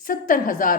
70,000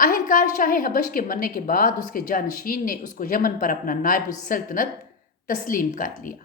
آخرکار شاہ حبش کے مرنے کے بعد اس کے جانشین نے اس کو یمن پر اپنا نائب السلطنت تسلیم کر لیا۔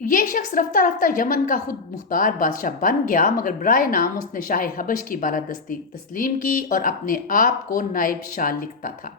یہ شخص رفتہ رفتہ یمن کا خود مختار بادشاہ بن گیا، مگر برائے نام اس نے شاہ حبش کی بالادستی تسلیم کی اور اپنے آپ کو نائب شاہ لکھتا تھا۔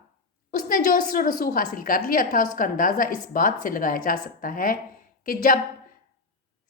اس نے جو اثر و رسوخ حاصل کر لیا تھا اس کا اندازہ اس بات سے لگایا جا سکتا ہے کہ جب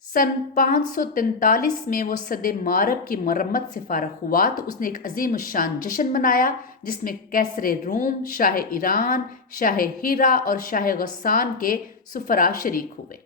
سن 543 میں وہ سد مارب کی مرمت سے فارغ ہوا تو اس نے ایک عظیم الشان جشن منایا جس میں کیسر روم، شاہ ایران، شاہ ہیرا اور شاہ غسان کے سفراء شریک ہوئے۔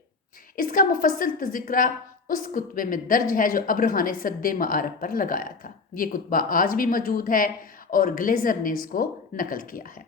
اس کا مفصل تذکرہ اس کتبے میں درج ہے جو ابرہہ نے سد معارف پر لگایا تھا۔ یہ کتبہ آج بھی موجود ہے اور گلیزر نے اس کو نقل کیا ہے۔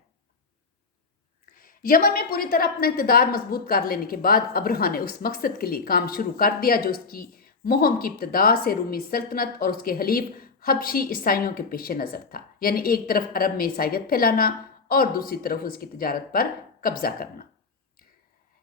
یمن میں پوری طرح اپنا اقتدار مضبوط کر لینے کے بعد ابرہہ نے اس مقصد کے لیے کام شروع کر دیا جو اس کی مہم کی ابتدا سے رومی سلطنت اور اس کے حلیف حبشی عیسائیوں کے پیش نظر تھا، یعنی ایک طرف عرب میں عیسائیت پھیلانا اور دوسری طرف اس کی تجارت پر قبضہ کرنا۔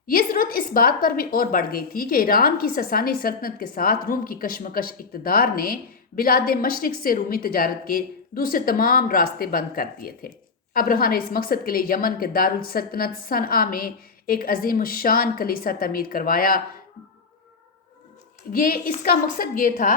یہ ضرورت اس بات پر بھی اور بڑھ گئی تھی کہ ایران کی ساسانی سلطنت کے ساتھ روم کی کشمکش اقتدار نے بلاد مشرق سے رومی تجارت کے دوسرے تمام راستے بند کر دیے تھے۔ ابرہہ نے اس مقصد کے لیے یمن کے دارالسلطنت صنعا میں ایک عظیم الشان کلیسا تعمیر کروایا۔ اس کا مقصد یہ تھا،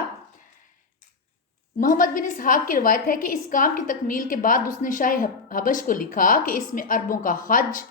محمد بن اسحاق کی روایت ہے کہ اس کام کی تکمیل کے بعد اس نے شاہ حبش کو لکھا کہ اس میں عربوں کا حج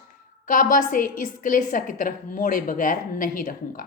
کعبہ سے اس کلیسا کی طرف موڑے بغیر نہیں رہوں گا۔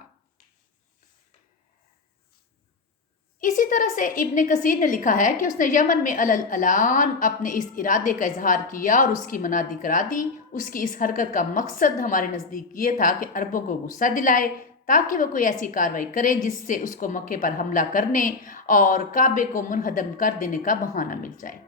اسی طرح سے ابن کثیر نے لکھا ہے کہ اس نے یمن میں اعلان اپنے اس ارادے کا اظہار کیا اور اس کی منادی کرا دی۔ اس کی اس حرکت کا مقصد ہمارے نزدیک یہ تھا کہ عربوں کو غصہ دلائے تاکہ وہ کوئی ایسی کارروائی کریں جس سے اس کو مکے پر حملہ کرنے اور کعبے کو منہدم کر دینے کا بہانہ مل جائے۔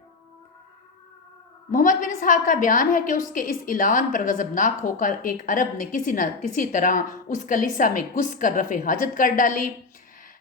محمد بن اسحاق کا بیان ہے کہ اس کے اس اعلان پر غضبناک ہو کر ایک عرب نے کسی نہ کسی طرح اس کلیسا میں گھس کر رفع حاجت کر ڈالی۔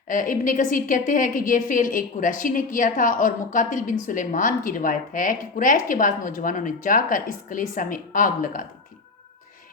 ابن کثیر کہتے ہیں کہ یہ فعل ایک قریشی نے کیا تھا اور مقاتل بن سلیمان کی روایت ہے کہ قریش کے بعض نوجوانوں نے جا کر اس کلیسا میں آگ لگا دی تھی۔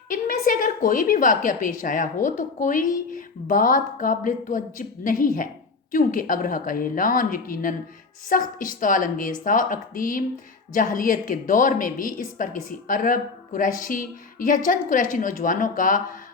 ان میں سے اگر کوئی بھی واقعہ پیش آیا ہو تو کوئی بات قابل تعجب نہیں ہے، کیونکہ ابرہہ کا یہ اعلان یقیناً سخت اشتعال انگیز تھا اور قدیم جاہلیت کے دور میں بھی اس پر کسی عرب، قریشی یا چند قریشی نوجوانوں کا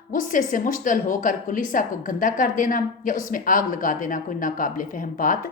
غصے سے مشتعل ہو کر کلیسا کو گندا کر دینا یا اس میں آگ لگا دینا کوئی ناقابل فہم بات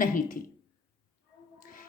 نہیں تھی۔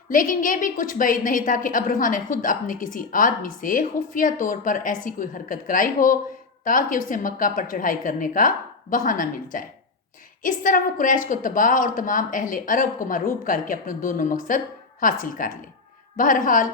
لیکن یہ بھی کچھ بعید نہیں تھا کہ ابرہہ نے خود اپنے کسی آدمی سے خفیہ طور پر ایسی کوئی حرکت کرائی ہو تاکہ اسے مکہ پر چڑھائی کرنے کا بہانہ مل جائے۔ اس طرح وہ قریش کو تباہ اور تمام اہل عرب کو مرعوب کر کے اپنے دونوں مقصد حاصل کر لے۔ بہرحال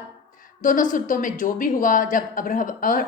دونوں صورتوں میں جو بھی ہوا، جب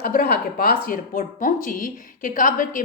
ابرہہ کے پاس یہ رپورٹ پہنچی کہ کعبے کے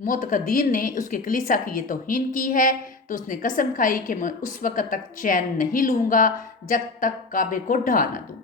معتقدین نے اس کے کلیسا کی یہ توہین کی ہے تو اس نے قسم کھائی کہ میں اس وقت تک چین نہیں لوں گا جب تک کعبے کو ڈھا نہ دوں۔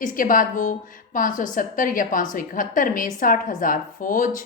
اس کے بعد وہ 570 یا 571 میں 60,000 فوج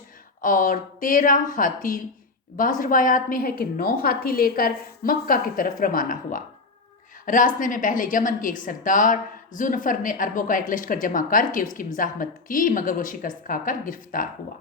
اور 13 ہاتھی، بعض روایات میں ہے کہ 9 ہاتھی لے کر مکہ کی طرف روانہ ہوا۔ راستے میں پہلے یمن کے ایک سردار ذوالنفر نے عربوں کا ایک لشکر جمع کر کے اس کی مزاحمت کی، مگر وہ شکست کھا کر گرفتار ہوا۔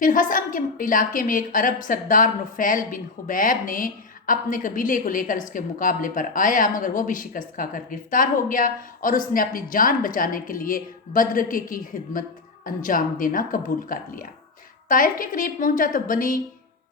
پھر حسم کے علاقے میں ایک عرب سردار نفیل بن حبیب نے اپنے قبیلے کو لے کر اس کے مقابلے پر آیا، مگر وہ بھی شکست کھا کر گرفتار ہو گیا اور اس نے اپنی جان بچانے کے لیے بدرکے کی خدمت انجام دینا قبول کر لیا۔ طائف کے قریب پہنچا تو بنی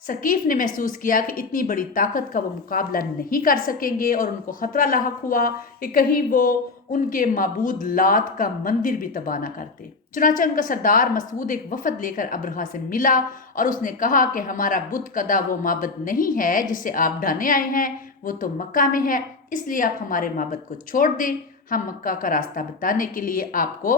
ثقیف نے محسوس کیا کہ اتنی بڑی طاقت کا وہ مقابلہ نہیں کر سکیں گے اور ان کو خطرہ لاحق ہوا کہ کہیں وہ ان کے معبود لات کا مندر بھی تباہ نہ کر دے۔ چنانچہ ان کا سردار مسعود ایک وفد لے کر ابرہہ سے ملا اور اس نے کہا کہ ہمارا بت کدہ وہ معبد نہیں ہے جسے آپ ڈھانے آئے ہیں، وہ تو مکہ میں ہے، اس لیے آپ ہمارے معبد کو چھوڑ دیں، ہم مکہ کا راستہ بتانے کے لیے آپ کو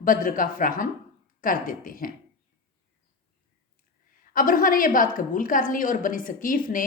بدرکہ فراہم کر دیتے ہیں۔ ابرہہ نے یہ بات قبول کر لی اور بنی ثقیف نے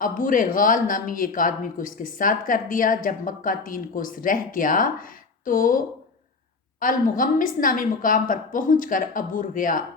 ابو رغال نامی ایک آدمی کو اس کے ساتھ کر دیا۔ جب مکہ 3 کوس رہ گیا تو المغمس نامی مقام پر پہنچ کر ابو رغال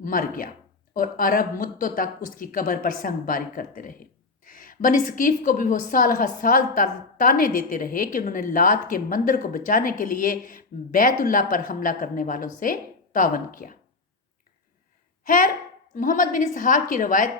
مر گیا اور عرب مدتوں تک اس کی قبر پر سنگ باری کرتے رہے۔ بنی ثقیف کو بھی وہ سال ہر سال تانے دیتے رہے کہ انہوں نے لات کے مندر کو بچانے کے لیے بیت اللہ پر حملہ کرنے والوں سے تعاون کیا۔ خیر، محمد بن اسحاق کی روایت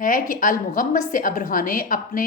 ہے کہ المغمس سے ابرہہ نے اپنے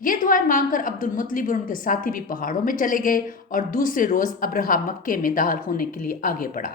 یہ دعائیں مانگ کر عبد المطلب اور ان کے ساتھی بھی پہاڑوں میں چلے گئے اور دوسرے روز ابرہہ مکے میں داخل ہونے کے لیے آگے بڑھا،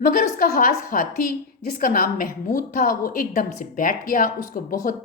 مگر اس کا خاص ہاتھی جس کا نام محمود تھا وہ ایک دم سے بیٹھ گیا، اس کو بہت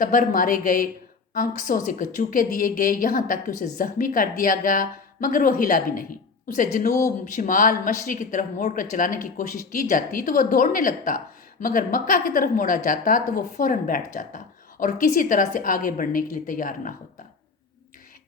تبر مارے گئے، آنکھوں سے کچوکے دیے گئے، یہاں تک کہ اسے زخمی کر دیا گیا، مگر وہ ہلا بھی نہیں۔ اسے جنوب، شمال، مشرق کی طرف موڑ کر چلانے کی کوشش کی جاتی تو وہ دوڑنے لگتا، مگر مکہ کی طرف موڑا جاتا تو وہ فوراً بیٹھ جاتا اور کسی طرح سے آگے بڑھنے کے لیے تیار نہ ہوتا۔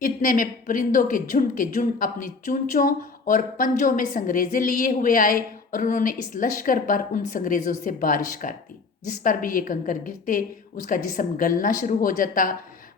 اتنے میں پرندوں کے جھنڈ اپنی چونچوں اور پنجوں میں سنگریزے لیے ہوئے آئے اور انہوں نے اس لشکر پر ان سنگریزوں سے بارش کر دی، جس پر بھی یہ کنکر گرتے اس کا جسم گلنا شروع ہو جاتا۔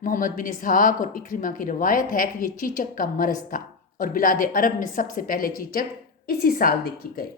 محمد بن اسحاق اور اکرمہ کی روایت ہے کہ یہ چیچک کا مرض تھا اور بلاد عرب میں سب سے پہلے چیچک اسی سال دیکھی گئی۔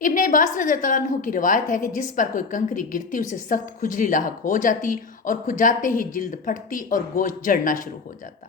ابن عباس رضی اللہ عنہ کی روایت ہے کہ جس پر کوئی کنکری گرتی اسے سخت کھجلی لاحق ہو جاتی اور کھجاتے ہی جلد پھٹتی اور گوشت جڑنا شروع ہو جاتا۔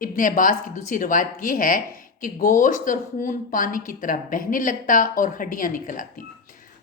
ابن عباس کی دوسری روایت یہ ہے کہ گوشت اور خون پانی کی طرح بہنے لگتا اور ہڈیاں نکل آتی۔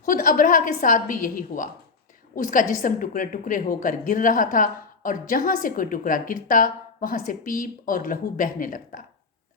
خود ابرہہ کے ساتھ بھی یہی ہوا، اس کا جسم ٹکڑے ٹکڑے ہو کر گر رہا تھا اور جہاں سے کوئی ٹکڑا گرتا وہاں سے پیپ اور لہو بہنے لگتا۔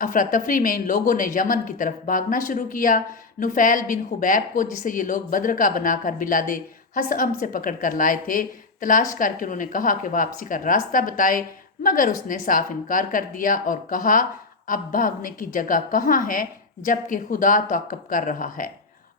افراتفری میں ان لوگوں نے یمن کی طرف بھاگنا شروع کیا۔ نفیل بن خبیب کو، جسے یہ لوگ بدرکا بنا کر بلاد حسم سے پکڑ کر لائے تھے، تلاش کر کے انہوں نے کہا کہ واپسی کا راستہ بتائے، مگر اس نے صاف انکار کر دیا اور کہا اب بھاگنے کی جگہ کہاں ہے جبکہ خدا تعاقب کر رہا ہے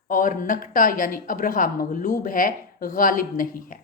اور نکٹا یعنی ابرہہ مغلوب ہے، غالب نہیں ہے۔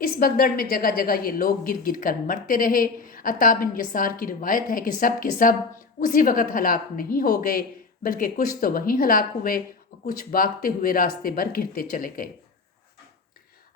اس بگدڑ میں جگہ جگہ یہ لوگ گر گر کر مرتے رہے۔ عطا بن یسار کی روایت ہے کہ سب کے سب اسی وقت ہلاک نہیں ہو گئے، بلکہ کچھ تو وہیں ہلاک ہوئے اور کچھ بھاگتے ہوئے راستے بھر گرتے چلے گئے۔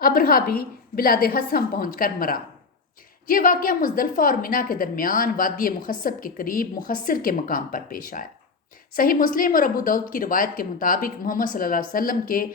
ابرہہ بھی بلاد حسم پہنچ کر مرا۔ یہ واقعہ مزدلفہ اور منی کے درمیان وادی مخصب کے قریب مخصر کے مقام پر پیش آیا۔ صحیح مسلم اور ابو داؤد کی روایت کے مطابق محمد صلی اللہ علیہ وسلم کے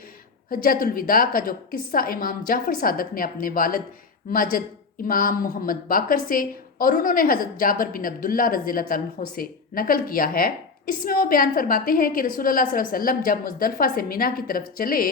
حجۃ الوداع کا جو قصہ امام جعفر صادق نے اپنے والد ماجد امام محمد باقر سے اور انہوں نے حضرت جابر بن عبداللہ رضی اللہ عنہ سے نقل کیا ہے، اس میں وہ بیان فرماتے ہیں کہ رسول اللہ صلی اللہ علیہ وسلم جب مزدلفہ سے منی کی طرف چلے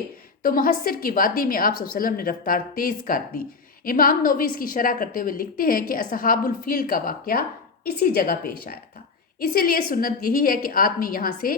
تو محصر کی وادی میں آپ صلی اللہ علیہ وسلم نے رفتار تیز کر دی۔ امام نووی اس کی شرح کرتے ہوئے لکھتے ہیں کہ اصحاب الفیل کا واقعہ اسی جگہ پیش آیا تھا، اسی لیے سنت یہی ہے کہ آدمی یہاں سے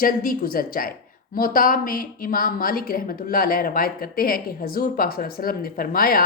جلدی گزر جائے۔ موطا میں امام مالک رحمۃ اللہ علیہ روایت کرتے ہیں کہ حضور پاک صلی اللہ علیہ وسلم نے فرمایا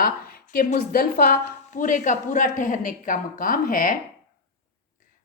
کہ مزدلفہ پورے کا پورا ٹھہرنے کا مقام ہے،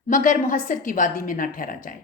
مگر محصر کی وادی میں نہ ٹھہرا جائے۔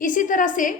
اسی طرح سے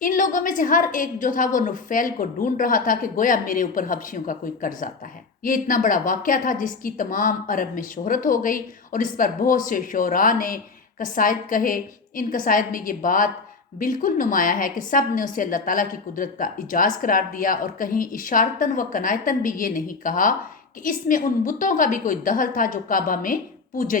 ان لوگوں میں سے ہر ایک جو تھا وہ نفیل کو ڈھونڈ رہا تھا کہ گویا میرے اوپر حبشیوں کا کوئی قرض آتا ہے۔ یہ اتنا بڑا واقعہ تھا جس کی تمام عرب میں شہرت ہو گئی اور اس پر بہت سے شعراء نے قصائد کہے۔ ان قصائد میں یہ بات بالکل نمایاں ہے کہ سب نے اسے اللہ تعالیٰ کی قدرت کا اعجاز قرار دیا اور کہیں اشارتاً و کنایتاً بھی یہ نہیں کہا کہ اس میں ان بتوں کا بھی کوئی دخل تھا جو کعبہ میں پوجے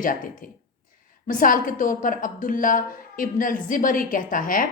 جاتے تھے۔ مثال کے طور پر عبداللہ ابن الزبری کہتا ہے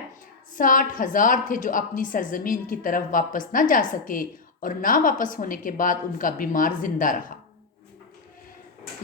60,000 تھے جو اپنی سرزمین کی طرف واپس نہ جا سکے اور نہ واپس ہونے کے بعد ان کا بیمار زندہ رہا۔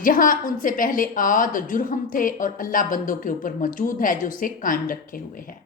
یہاں ان سے پہلے عاد اور جرہم تھے اور اللہ بندوں کے اوپر موجود ہے جو اسے قائم رکھے ہوئے ہے۔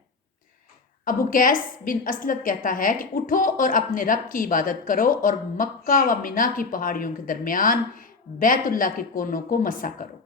ابو قیس بن اسلط کہتا ہے کہ اٹھو اور اپنے رب کی عبادت کرو اور مکہ و منی کی پہاڑیوں کے درمیان بیت اللہ کے کونوں کو مسح کرو۔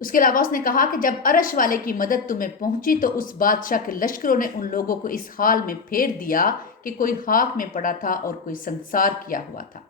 اس کے علاوہ اس نے کہا کہ جب عرش والے کی مدد تمہیں پہنچی تو اس بادشاہ کے لشکروں نے ان لوگوں کو اس حال میں پھیر دیا کہ کوئی خاک میں پڑا تھا اور کوئی سنسار کیا ہوا تھا۔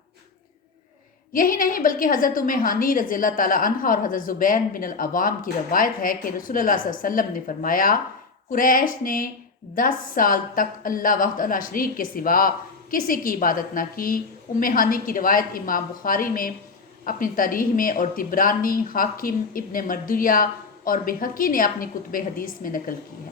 یہی نہیں بلکہ حضرت ام ہانی رضی اللہ تعالیٰ عنہ اور حضرت زبین بن العوام کی روایت ہے کہ رسول اللہ صلی اللہ علیہ وسلم نے فرمایا قریش نے 10 سال تک اللہ وحدہ لا شریک کے سوا کسی کی عبادت نہ کی۔ ام ہانی کی روایت امام بخاری میں اپنی تاریخ میں اور طبرانی، حاکم، ابن مردویہ اور بہقی نے اپنی کتب حدیث میں نقل کی ہے۔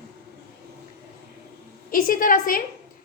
اسی طرح سے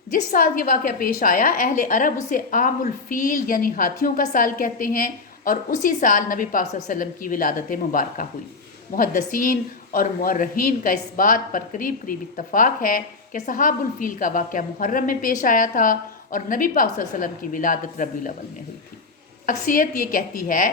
جس سال یہ واقعہ پیش آیا اہل عرب اسے عام الفیل یعنی ہاتھیوں کا سال کہتے ہیں اور اسی سال نبی پاک صلی اللہ علیہ وسلم کی ولادت مبارکہ ہوئی۔ محدثین اور مورخین کا اس بات پر قریب اتفاق ہے کہ صحاب الفیل کا واقعہ محرم میں پیش آیا تھا اور نبی پاک صلی اللہ علیہ وسلم کی ولادت ربیع الاول میں ہوئی تھی۔ اکثریت یہ کہتی ہے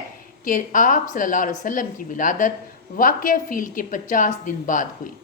کہ آپ صلی اللہ علیہ وسلم کی ولادت واقعہ فیل کے 50 دن بعد ہوئی۔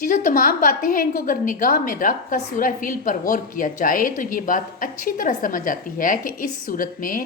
یہ جو تمام باتیں ہیں ان کو اگر نگاہ میں رکھ کر سورہ فیل پر غور کیا جائے تو یہ بات اچھی طرح سمجھ آتی ہے کہ اس صورت میں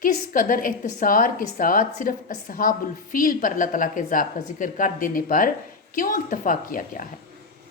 کس قدر اختصار کے ساتھ صرف اصحاب الفیل پر اللہ تعالیٰ کے عذاب کا ذکر کر دینے پر کیوں اکتفا کیا گیا ہے۔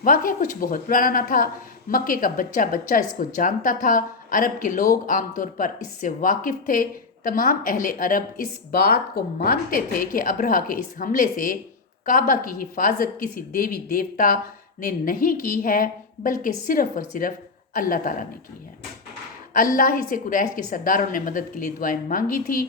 واقعہ کچھ بہت پرانا نہ تھا، مکے کا بچہ بچہ اس کو جانتا تھا، عرب کے لوگ عام طور پر اس سے واقف تھے، تمام اہل عرب اس بات کو مانتے تھے کہ ابرہہ کے اس حملے سے کعبہ کی حفاظت کسی دیوی دیوتا نے نہیں کی ہے بلکہ صرف اور صرف اللہ تعالیٰ نے کی ہے۔ اللہ ہی سے قریش کے سرداروں نے مدد کے لیے دعائیں مانگی تھی،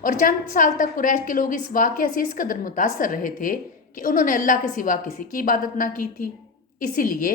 اور چند سال تک قریش کے لوگ اس واقعہ سے اس قدر متاثر رہے تھے کہ انہوں نے اللہ کے سوا کسی کی عبادت نہ کی تھی۔ اسی لیے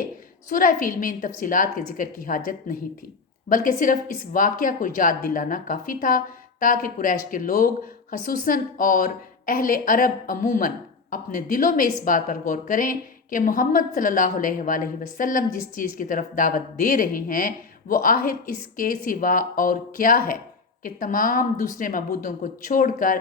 سورہ فیل میں ان تفصیلات کے ذکر کی حاجت نہیں تھی، بلکہ صرف اس واقعہ کو یاد دلانا کافی تھا تاکہ قریش کے لوگ خصوصاً اور اہل عرب عموماً اپنے دلوں میں اس بات پر غور کریں کہ محمد صلی اللہ علیہ وآلہ وسلم جس چیز کی طرف دعوت دے رہے ہیں وہ آخر اس کے سوا اور کیا ہے کہ تمام دوسرے معبودوں کو چھوڑ کر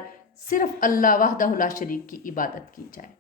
صرف اللہ وحدہ لا شریک کی عبادت کی جائے۔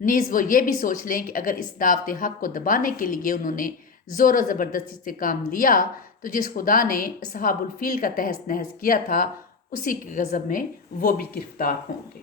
نیز وہ یہ بھی سوچ لیں کہ اگر اس دعوت حق کو دبانے کے لیے انہوں نے زور و زبردستی سے کام لیا تو جس خدا نے اصحاب الفیل کا تہس نہس کیا تھا اسی کے غضب میں وہ بھی گرفتار ہوں گے۔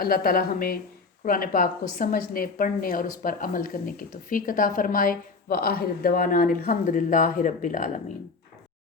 اللہ تعالی ہمیں قرآن پاک کو سمجھنے، پڑھنے اور اس پر عمل کرنے کی توفیق عطا فرمائے۔ وآخر دعوانا الحمد للہ رب العالمین۔